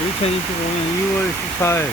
2025년 2월 14일.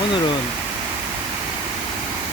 오늘은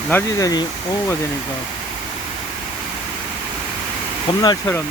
낮이 되니 오후가 되니까 봄날처럼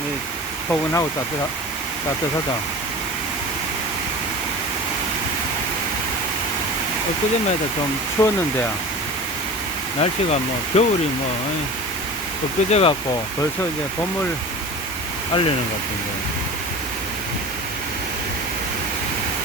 포근하고 따뜻하다. 엊그제만 해도 좀 추웠는데 날씨가 뭐 겨울이 뭐 엊그제 같고 벌써 이제 봄을 알리는 것 같은데,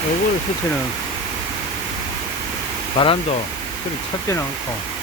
얼굴을 스치는 바람도 그리 찼지는 않고.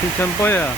신천보야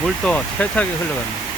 물도 세차게 흘러갑니다.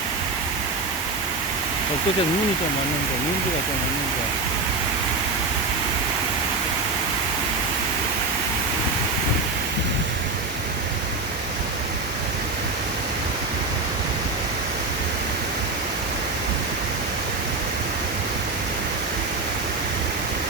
엊그제 눈이 좀 왔는데, 먼지가 좀 왔는데,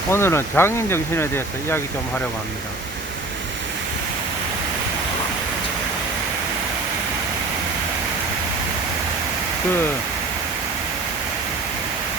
오늘은 장인정신에 대해서 이야기 좀 하려고 합니다.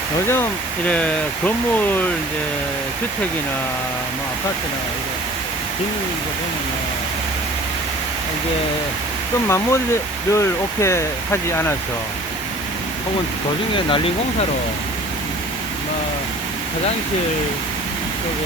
요즘 이래 건물 이제 주택이나 뭐 아파트나 이래 짓는 거 보면은 이제 좀 마무리를 오케이 하지 않아서, 혹은 도중에 날린 공사로 뭐 화장실 쪽에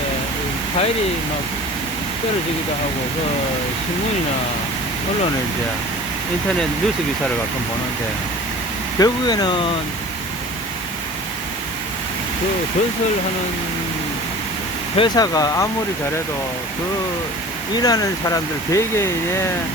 타일이 막 떨어지기도 하고, 그 신문이나 언론에 이제 인터넷 뉴스 기사를 가끔 보는데, 결국에는 그 건설하는 회사가 아무리 잘해도 그 일하는 사람들 개개인의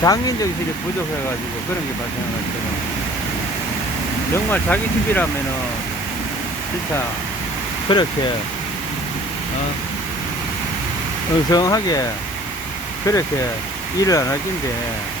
장인정신이 부족해가지고 그런 게 발생하거든요. 정말 자기 집이라면은 진짜 그렇게 엉성하게 그렇게 일을 안 하긴데,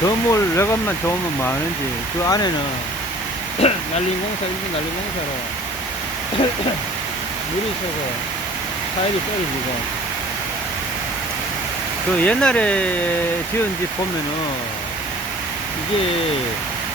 건물 외관만 좋으면 뭐하는지 그 안에는 날린 공사, 일부 날린 공사로 물이 새고 타일이 떨어지고, 그 옛날에 지은 집 보면은 이게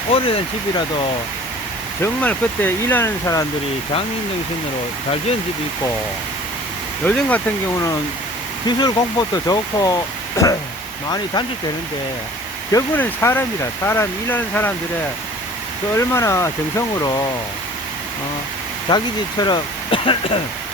오래된 집이라도 정말 그때 일하는 사람들이 장인정신으로 잘 지은 집이 있고, 요즘 같은 경우는 기술 공법도 좋고 많이 단축되는데, 결국은 사람이라, 일하는 사람들의 그 얼마나 정성으로 자기 집처럼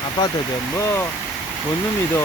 아파트든 뭐 원룸이든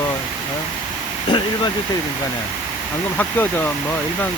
일반 주택이든 간에, 방금 학교든 뭐 일반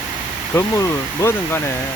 건물 뭐든 간에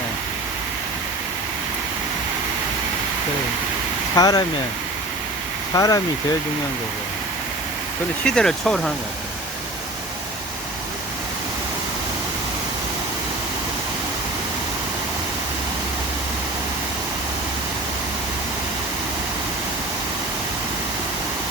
사람이 제일 중요한 거고, 근데 시대를 초월하는 것 같아요.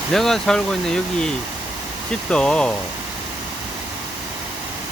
내가 살고 있는 여기 집도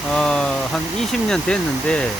한 20년 됐는데,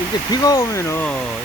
이렇게 비가 오면은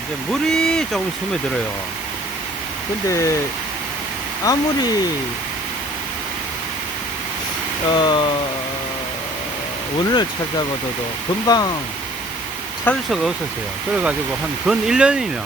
이제 물이 조금 스며들어요. 근데 아무리 원인을 찾아봐도 금방 찾을 수가 없었어요. 그래가지고 한 근 1년이나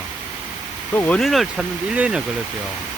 그 원인을 찾는데 1년이나 걸렸어요.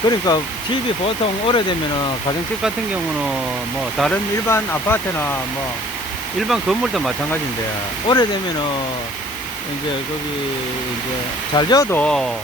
그러니까 집이 보통 오래되면은, 가정집 같은 경우는 뭐 다른 일반 아파트나 뭐 일반 건물도 마찬가지인데, 오래되면은 이제 거기 이제 잘 지어도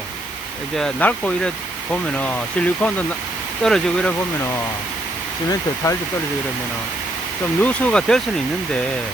이제 낡고 이래 보면은 실리콘도 떨어지고 이래 보면은 시멘트 타일도 떨어지고 이러면은 좀 누수가 될 수는 있는데,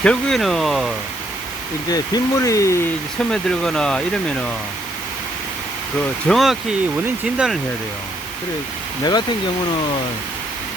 결국에는 이제 빗물이 스며들거나 이러면은 그 정확히 원인 진단을 해야 돼요. 그래, 내 같은 경우는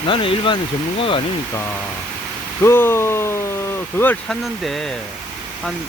나는 일반 전문가가 아니니까 그걸 찾는데 한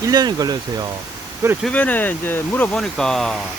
1년이 걸렸어요. 그래, 주변에 이제 물어보니까,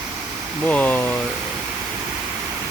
뭐,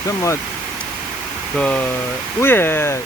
정말, 위에,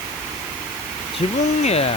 지붕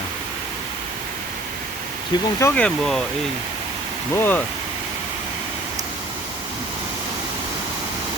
쪽에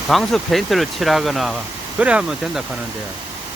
방수 페인트를 칠하거나, 그래 하면 된다 하는데,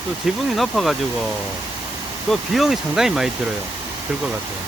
또 지붕이 높아가지고, 또 비용이 상당히 많이 들어요. 들 것 같아요.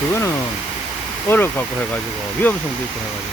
그거는 어렵갖고 해가지고, 위험성도 있고 해가지고.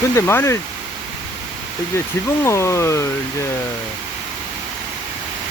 근데 만일, 이제 지붕을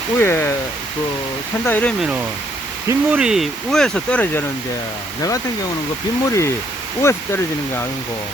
위에 샌다 이러면은 빗물이 위에서 떨어지는데, 내 같은 경우는 그 빗물이 위에서 떨어지는 게 아니고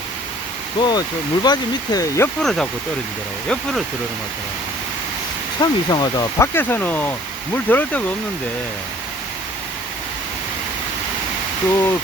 물바지 밑에 옆으로 자꾸 떨어지더라고. 옆으로 들어오더라고. 참 이상하다. 밖에서는 물 들어올 데가 없는데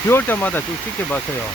비 올 때마다 쭉 지켜봤어요.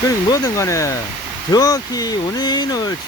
그러니까 뭐든 간에 정확히 원인을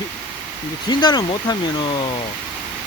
진단을 못하면은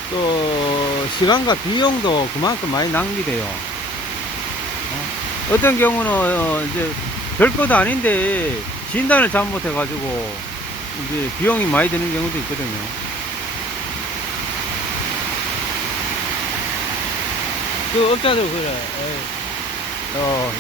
또 시간과 비용도 그만큼 많이 낭비돼요. 어떤 경우는 이제 별것도 아닌데 진단을 잘못해가지고 이제 비용이 많이 드는 경우도 있거든요. 그 업자들 그래.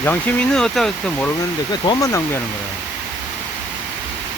양심 있는 업자들도 모르겠는데 그 돈만 낭비하는 거예요.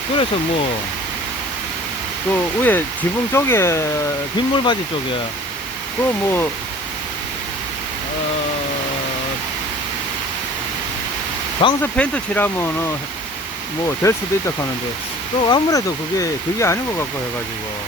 그래서 그 위에 지붕 쪽에 빗물바지 쪽에 방수 페인트 칠하면은 될 수도 있다 하는데 또 아무래도 그게 아닌 것 같고 해가지고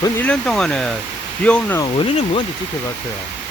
건 1년 동안에 비 오는 원인이 뭔지 지켜봤어요.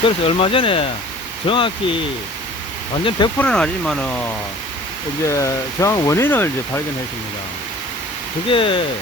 그래서 얼마 전에 정확히 완전 100%는 아니지만은 이제 정확한 원인을 이제 발견했습니다. 그게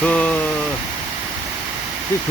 그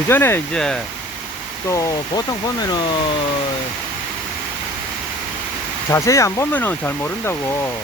전에 이제 또 보통 보면은 자세히 안 보면은 잘 모른다고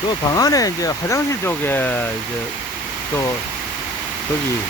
그 방 안에 이제 화장실 쪽에 이제 또 거기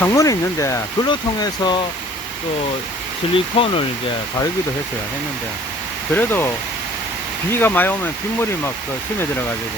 창문이 있는데 그로 통해서 또 실리콘을 이제 바르기도 했는데 그래도 비가 많이 오면 빗물이 막 스며들어 가지고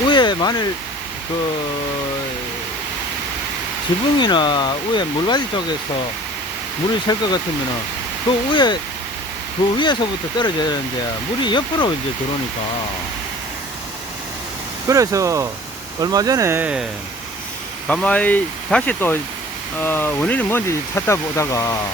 위에 만일 지붕이나 위에 물바지 쪽에서 물이 셀 것 같으면은 그 위에서부터 떨어져야 되는데 물이 옆으로 이제 들어오니까 그래서 얼마 전에 가만히 다시 또 원인이 뭔지 찾다 보다가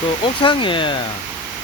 그 옥상에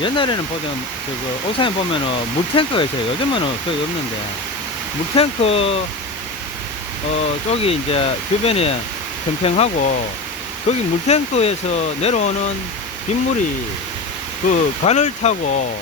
옛날에는 옥상에 보면은 물탱크가 있어요. 요즘은 거의 없는데 물탱크 쪽이 이제 주변에 평평하고 거기 물탱크에서 내려오는 빗물이 그 관을 타고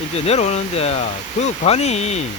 이제 내려오는데 그 관이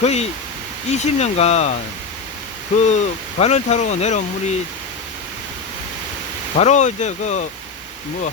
거의 20년간 그 관을 타러 내려온 물이 바로 이제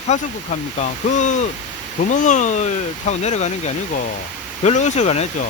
하수구 합니까? 그 구멍을 타고 내려가는 게 아니고 별로 의식을 안 했죠.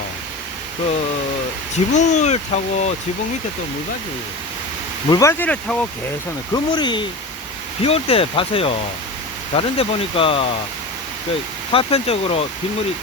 지붕을 타고 지붕 밑에 또 물바지를 타고 계속 그 물이 비 올 때 봤어요. 다른 데 보니까 파편적으로 빗물이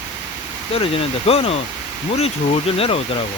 떨어지는데 그거는 물이 줄줄 내려오더라고.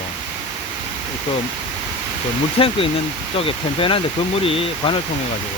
물탱크 있는 쪽에 팽팽한데 그 물이 관을 통해 가지고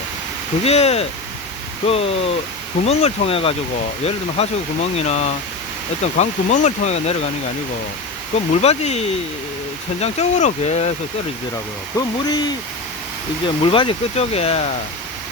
그게 구멍을 통해 가지고 예를 들면 하수구 구멍이나 어떤 관 구멍을 통해 내려가는 게 아니고 그 물바지 천장 쪽으로 계속 떨어지더라고요. 그 물이 이제 물바지 끝쪽에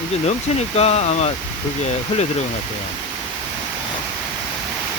이제 넘치니까 아마 그게 흘러 들어간 것 같아요.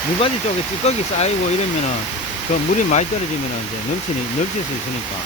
물바지 쪽에 찌꺼기 쌓이고 이러면은 그 물이 많이 떨어지면은 이제 넘칠 수 있으니까.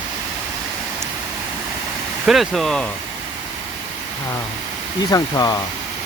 그래서 이 상타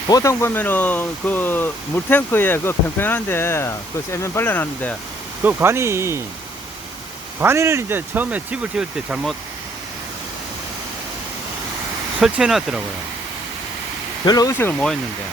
보통 보면은 그 물탱크에 그 평평한데 그 세면 발라놨는데 그 관을 이제 처음에 집을 지을 때 잘못 설치해 놨더라고요. 별로 의식을 못 했는데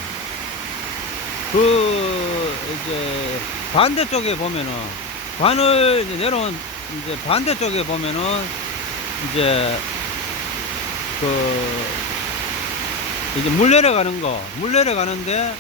이제 반대쪽에 보면은 관을 이제 내려온 이제 반대쪽에 보면은 이제 이제 물 내려가는데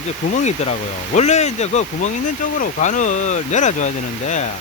이제 구멍이 있더라고요. 원래 이제 그 구멍 있는 쪽으로 관을 내려줘야 되는데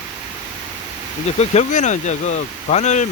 이제 결국에는 이제 관을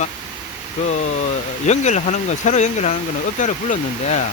연결하는 거, 새로 연결하는 거는 업자를 불렀는데,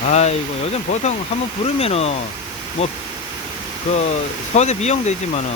아이고, 요즘 보통 한번 부르면은, 뭐, 소재 비용도 있지만은,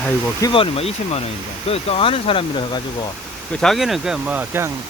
아이고, 기본이 뭐 20만원인데, 또 아는 사람이라 해가지고, 자기는 그냥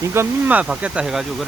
인건비만 받겠다 해가지고,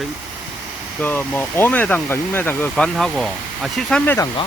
5m인가 6m 관하고, 13m인가?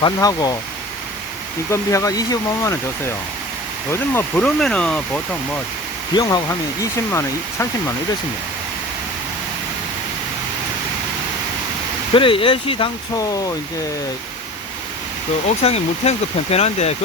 관하고, 인건비 해가 25만원 줬어요. 요즘 뭐 부르면은 보통 뭐 비용하고 하면 20만원, 30만원 이렇습니다. 그래, 예시 당초 이제 옥상에 물탱크 편편한데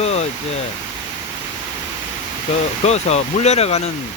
거기서 물 내려가는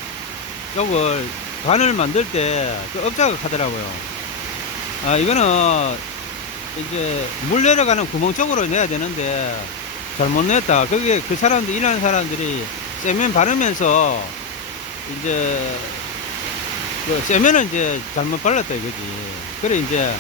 쪽을 관을 만들 때 업자가 하더라고요. 이거는 이제 물 내려가는 구멍 쪽으로 내야 되는데 잘못 냈다. 거기에 일하는 사람들이 세면 바르면서 이제 세면을 이제 잘못 발랐다 이거지. 그래 이제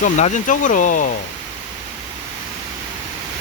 좀 낮은 쪽으로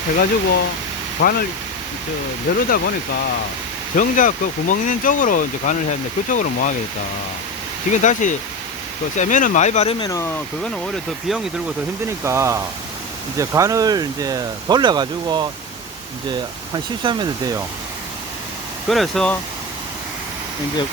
해가지고 관을 내려다 보니까 정작 구멍 있는 쪽으로 이제 관을 했는데 그쪽으로 못 하겠다. 지금 다시 세면을 많이 바르면은 그거는 오히려 더 비용이 들고 더 힘드니까 이제 관을 이제 돌려가지고 이제 한 13m 돼요. 그래서 이제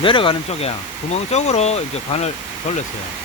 내려가는 쪽에 구멍 쪽으로 이제 관을 돌렸어요.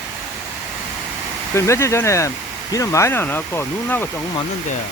그 며칠 전에 비는 많이 안 왔고 눈하고 조금 왔는데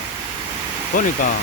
보니까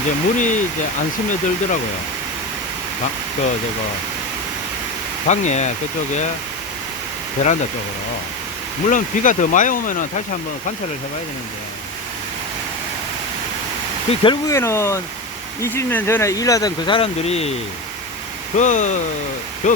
이제 물이 이제 안 스며들더라고요. 방에 그쪽에 베란다 쪽으로. 물론 비가 더 많이 오면은 다시 한번 관찰을 해봐야 되는데. 결국에는 20년 전에 일하던 그 사람들이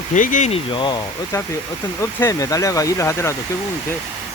개개인이죠. 어차피 어떤 업체에 매달려가 일을 하더라도 결국은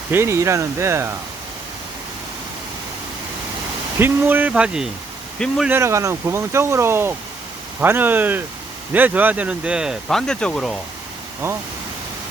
개인이 일하는데, 빗물 내려가는 구멍 쪽으로 관을 내줘야 되는데, 반대쪽으로,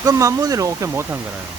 끝만무늬를 오게 못한 거라요.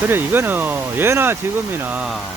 그래, 이거는 예나 지금이나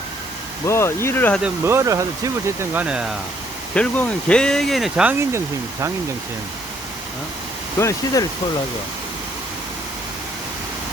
뭐 일을 하든 뭐를 하든 집을 짓든 간에 결국은 개개인의 장인정신입니다. 장인정신. 그거는 시대를 초월하죠.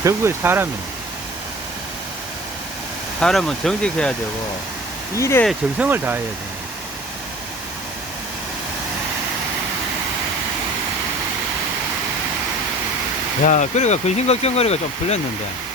결국에 사람은 정직해야 되고 일에 정성을 다해야 돼요. 야, 그러니까 근심걱정거리가 좀 풀렸는데.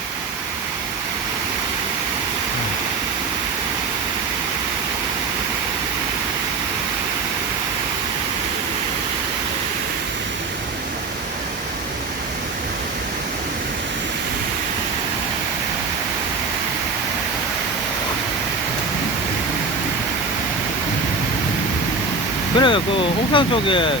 그래, 옥상 쪽에,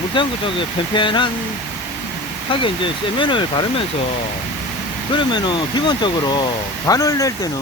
물탱크 쪽에 편편하게 이제 세면을 바르면서, 그러면은 기본적으로 관을 낼 때는,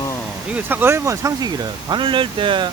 이게 어이번 상식이래. 관을 낼 때,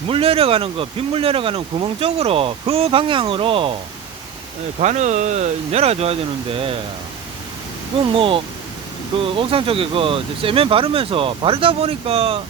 빗물 내려가는 구멍 쪽으로, 그 방향으로 관을 내려줘야 되는데, 옥상 쪽에 세면 바르다 보니까,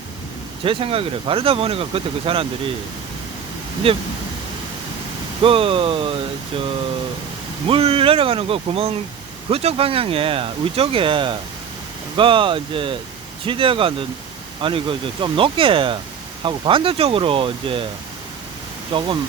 제 생각이래. 바르다 보니까 그때 그 사람들이 이제 물 내려가는 구멍 그쪽 방향에 위쪽에가 이제 지대가 좀 높게 하고 반대쪽으로 이제 조금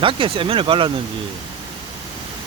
낮게 세면을 발랐는지.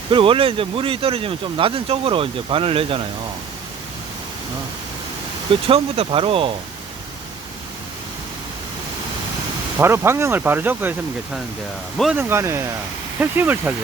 그리고 원래 이제 물이 떨어지면 좀 낮은 쪽으로 이제 관을 내잖아요. 처음부터 바로 방향을 바로 잡고 했으면 괜찮은데, 뭐든 간에 핵심을 찾아요.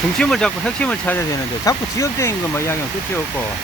중심을 잡고 핵심을 찾아야 되는데, 자꾸 지역적인 것만 이야기하면 끝이 없고.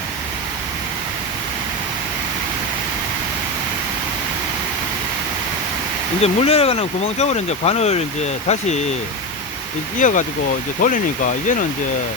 이제 물 내려가는 구멍 쪽으로 이제 관을 이제 다시 이어가지고 이제 돌리니까 이제는 이제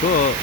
그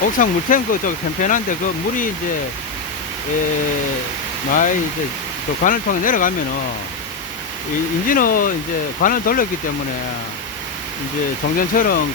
옥상 물탱크 쪽 편편한데 그 물이 이제 많이 이제 그 관을 통해 내려가면은 인지는 이제 관을 돌렸기 때문에 이제 종전처럼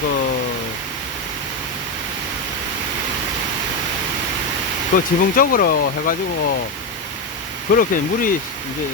그 지붕 쪽으로 해가지고 그렇게 물이 이제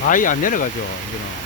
많이 안 내려가죠. 이제는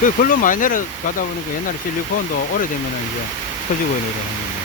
그 글로 많이 내려가다 보니까 옛날에 실리콘도 오래되면은 이제 터지고 이러거든요.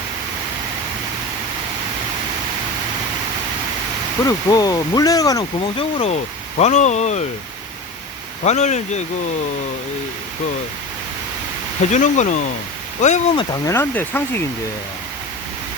그리고 그 물 내려가는 구멍 쪽으로 관을 이제 해주는 거는 어떻게 보면 당연한데 상식인데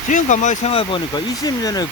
지금 가만히 생각해 보니까 20년에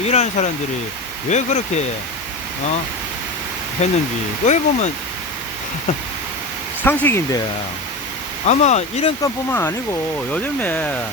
일하는 사람들이 왜 그렇게 했는지 어떻게 보면 상식인데 아마 이런 건뿐만 아니고 요즘에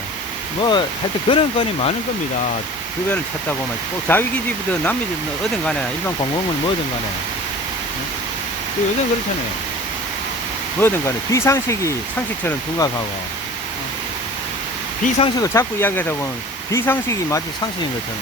뭐 하여튼 그런 건이 많은 겁니다. 주변을 찾다 보면 꼭 자기 집이든 남의 집이든 어딘 간에 일반 공공은 뭐든 간에 요즘 그렇잖아요. 뭐든 간에 비상식이 상식처럼 둔갑하고 비상식을 자꾸 이야기하다 보면 비상식이 마치 상식인 것처럼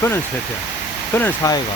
그런 세태, 그런 사회가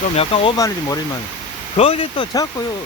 좀 약간 오버하는지 모르지만 거기 또 자꾸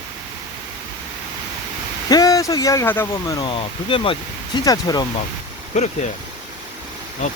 계속 이야기하다 보면은 그게 막 진짜처럼 막 그렇게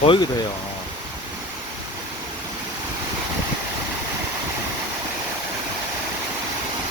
보이기도 해요.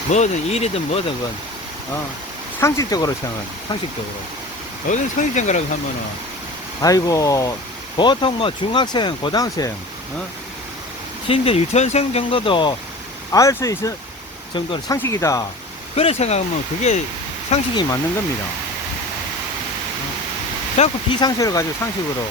뭐든 일이든 뭐든 건 상식적으로 생각하는 상식적으로 요즘 상식적인 거라고 하면은 아이고 보통 뭐 중학생 고등학생 심지어 유치원생 정도도 알 수 있을 정도는 상식이다 그래 생각하면 그게 상식이 맞는 겁니다. 자꾸 비상식을 가지고 상식으로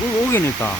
우기니까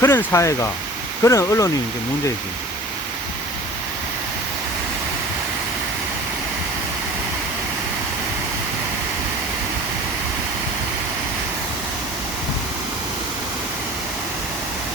그런 사회가 그런 언론이 이제 문제지.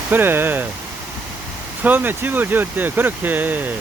그래 처음에 집을 지을 때 그렇게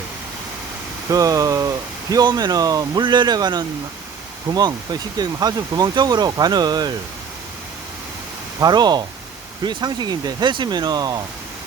비 오면은 물 내려가는 구멍 쉽게 하수 구멍 쪽으로 관을 바로 그게 상식인데 했으면은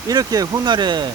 이렇게 훗날에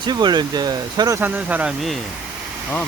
집을 이제 새로 사는 사람이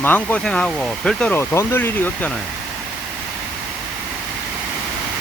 마음고생하고 별도로 돈 들 일이 없잖아요.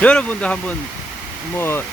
여러분도 한번 뭐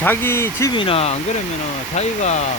자기 집이나 안 그러면은 자기가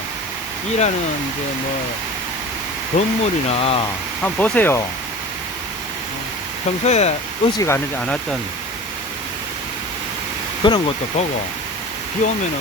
일하는 이제 뭐 건물이나 한번 보세요. 평소에 의식 안 않았던 그런 것도 보고 비 오면은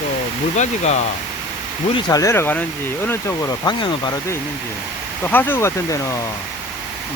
또 물바지가 물이 잘 내려가는지 어느 쪽으로 방향은 바로 되어 있는지 또 하수 같은 데는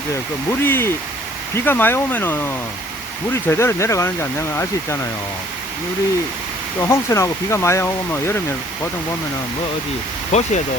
이제 그 물이 비가 많이 오면은 물이 제대로 내려가는지 안 내려가는지 알 수 있잖아요. 우리 또 홍수나고 비가 많이 오면 여름에 보통 보면은 뭐 어디 도시에도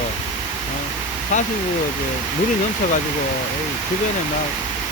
하수구 물이 넘쳐가지고 주변에 막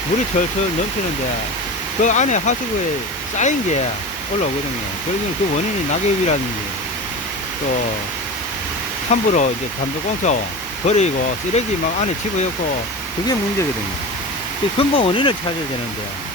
물이 철철 넘치는데 그 안에 하수구에 쌓인 게 올라오거든요. 그러면 그 원인이 낙엽이라든지 또 함부로 이제 담배꽁초 버리고 쓰레기 막 안에 집어넣고 그게 문제거든요. 그 근본 원인을 찾아야 되는데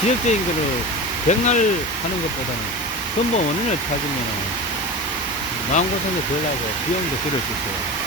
지역적인 거를 백날 하는 것보다는 근본 원인을 찾으면 마음고생도 덜 하고 비용도 줄일 수 있어요.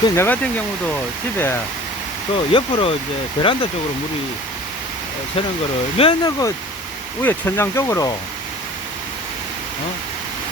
그 내 같은 경우도 집에 그 옆으로 이제 베란다 쪽으로 물이 새는 거를 맨날 그 위에 천장 쪽으로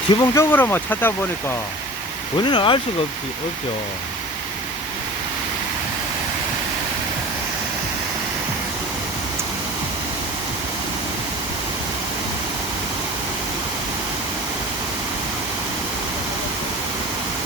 지붕 쪽으로만 찾다 보니까 원인을 알 수가 없죠.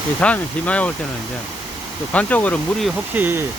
이 다음에 비 많이 올 때는 이제 또 관 쪽으로 물이 혹시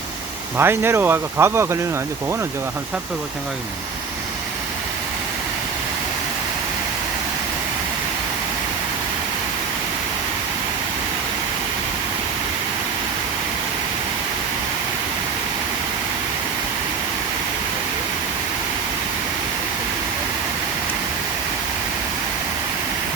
많이 내려와가 가부가 걸리는 건 아닌데 그거는 제가 한 살펴볼 생각입니다.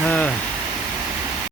아.